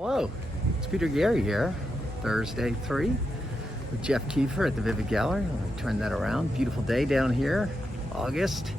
Hello, it's Peter Gary here, Thursday 3 with Jeff Kiefer at the Vivid Gallery. Let me turn that around. Beautiful day down here, August.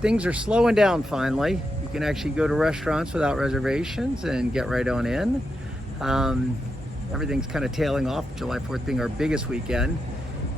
Things are slowing down finally. You can actually go to restaurants without reservations and get right on in. Everything's kind of tailing off, July 4th being our biggest weekend.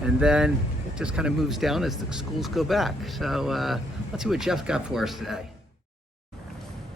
And then it just kind of moves down as the schools go back. So let's see what Jeff's got for us today.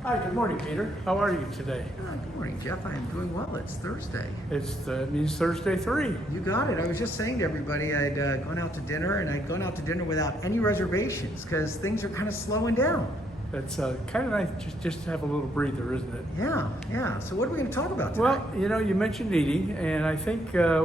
Hi, good morning, Peter. How are you today? Good morning, Jeff. I am doing well. It's Thursday. It means Thursday 3. You got it. I was just saying to everybody I'd gone out to dinner, and I'd gone out to dinner without any reservations because things are kind of slowing down. It's kind of nice just to have a little breather, isn't it? Yeah. So what are we going to talk about today? Well, you know, you mentioned eating, and I think I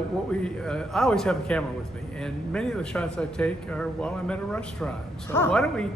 always have a camera with me, and many of the shots I take are while I'm at a restaurant. So why don't we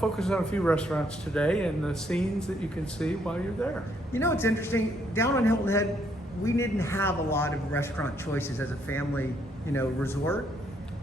focus on a few restaurants today and the scenes that you can see while you're there. You know, it's interesting. Down on Hilton Head, we didn't have a lot of restaurant choices as a family, resort.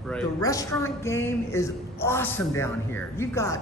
Right. The restaurant game is awesome down here. You've got,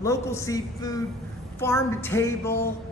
local seafood, farm to table,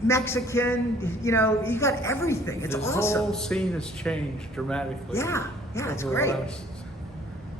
Mexican, you got everything. It's awesome. The whole scene has changed dramatically. Yeah, it's great.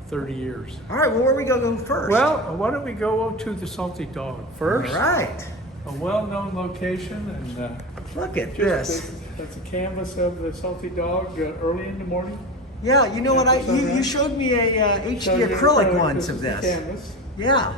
30 years. All right, well, where are we going to go first? Well, why don't we go to the Salty Dog first? All right. A well-known location, and look at this. That's a canvas of the Salty Dog early in the morning. Yeah, you know what? You showed me a HD acrylic once of this. Canvas. Yeah,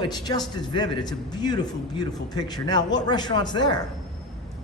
it's just as vivid. It's a beautiful, beautiful picture. Now, what restaurant's there?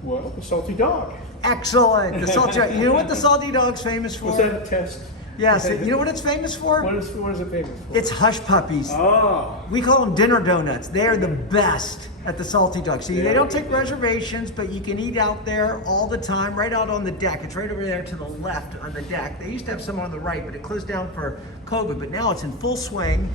Well, the Salty Dog. Excellent. The Salty Dog. You know what the Salty Dog's famous for? Was that a test? Yes. You know what it's famous for? What is it famous for? It's hush puppies. Oh. We call them dinner donuts. They are the best at the Salty Dog. See, they don't take reservations, but you can eat out there all the time, right out on the deck. It's right over there to the left on the deck. They used to have some on the right, but it closed down for COVID, but now it's in full swing.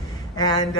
And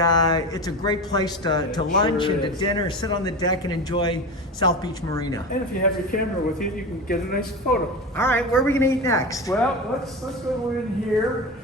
it's a great place to lunch and to dinner, sit on the deck and enjoy South Beach Marina. And if you have your camera with you, you can get a nice photo. All right, where are we going to eat next? Well, let's go in here.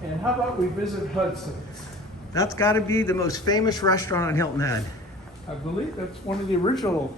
And how about we visit Hudson's? That's got to be the most famous restaurant on Hilton Head. I believe that's one of the original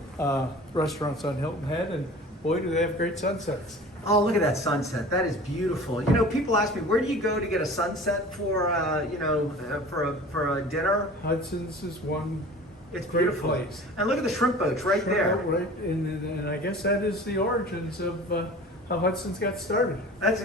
restaurants on Hilton Head, and boy, do they have great sunsets. Oh, look at that sunset. That is beautiful. People ask me, where do you go to get a sunset for a dinner? Hudson's is one. It's great beautiful. Place. And look at the shrimp boats right there. Right, and I guess that is the origins of how Hudson's got started. That's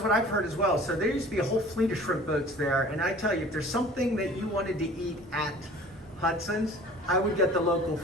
what I've heard as well. So there used to be a whole fleet of shrimp boats there, and I tell you, if there's something that you wanted to eat at Hudson's, I would get the local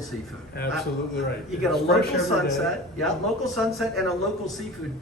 seafood. Absolutely right. You get a local sunset, local sunset and a local seafood.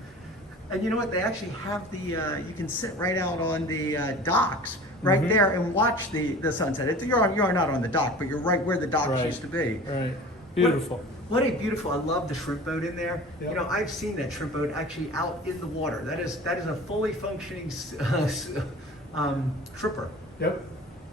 And you know what? They actually have you can sit right out on the docks right there and watch the sunset. You're not on the dock, but you're right where the docks used to be. Right. Beautiful. What a beautiful! I love the shrimp boat in there. Yep. I've seen that shrimp boat actually out in the water. That is a fully functioning tripper. Yep.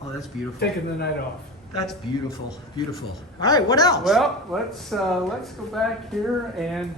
Oh, that's beautiful. Taking the night off. That's beautiful, beautiful. All right, what else? Well, let's go back here and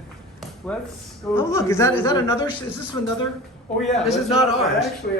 let's go. Oh, look, is that another? Is this another? Oh yeah, this is not ours. Actually,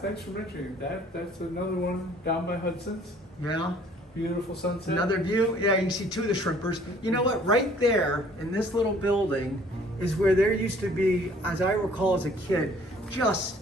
thanks for mentioning that. That's another one down by Hudson's. Yeah. Beautiful sunset. Another view. Yeah, you can see two of the shrimpers. You know what? Right there in this little building is where there used to be, as I recall as a kid, just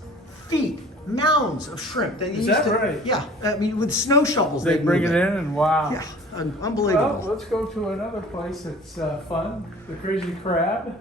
mounds of shrimp. Is that right? Yeah, I mean with snow shovels. They bring it in and wow. Yeah, unbelievable. Well, let's go to another place that's fun. The Crazy Crab.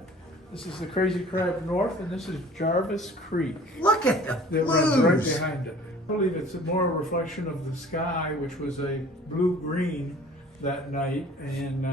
This is the Crazy Crab North, and this is Jarvis Creek. Look at the that blues. runs right behind it. I believe it's more a reflection of the sky, which was a blue-green that night, and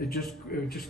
it just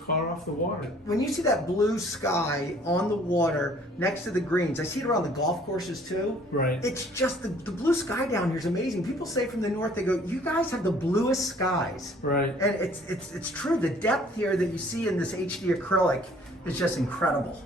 caught off the water. When you see that blue sky on the water next to the greens, I see it around the golf courses too. Right. It's just the blue sky down here is amazing. People say from the north, they go, you guys have the bluest skies. Right. And it's true. The depth here that you see in this HD acrylic is just incredible.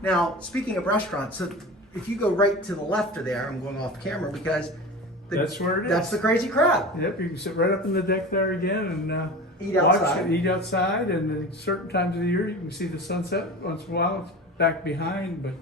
Now, speaking of restaurants, so if you go right to the left of there, I'm going off camera because that's where it is. That's the Crazy Crab. Yep, you can sit right up in the deck there again and eat outside. Eat outside, and at certain times of the year you can see the sunset once in a while. It's back behind, but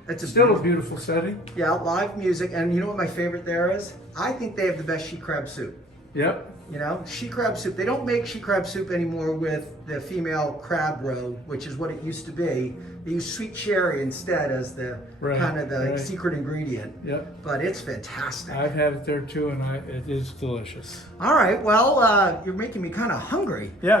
it's still a beautiful setting. Yeah, live music, and you know what my favorite there is? I think they have the best she crab soup. Yep. You know, she crab soup. They don't make she crab soup anymore with the female crab roe, which is what it used to be. They use sweet cherry instead as the kind of the secret ingredient. Yep. But it's fantastic. I've had it there too, and it is delicious. All right. Well, you're making me kind of hungry. Yeah,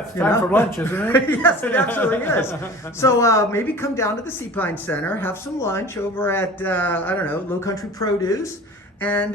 it's time for lunch, isn't it? Yes, it absolutely is. So maybe come down to the Sea Pine Center, have some lunch over at I don't know, Low Country Produce, and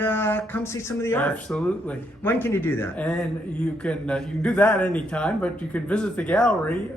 come see some of the art. Absolutely. When can you do that? And you can do that anytime, but you can visit the gallery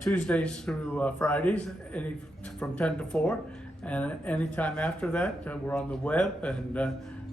Tuesdays through Fridays, from 10 to 4, and anytime after that, we're on the web,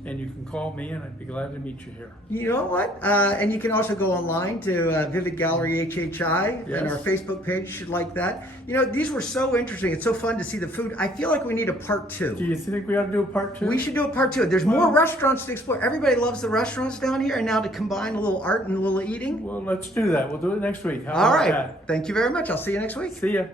and you can call me, and I'd be glad to meet you here. You know what? And you can also go online to Vivid Gallery HHI, and our Facebook page should like that. You know, these were so interesting. It's so fun to see the food. I feel like we need a part 2. Do you think we ought to do a part 2? We should do a part 2. There's more restaurants to explore. Everybody loves the restaurants down here, and now to combine a little art and a little eating. Well, let's do that. We'll do it next week. All right. Thank you very much. I'll see you next week. See ya.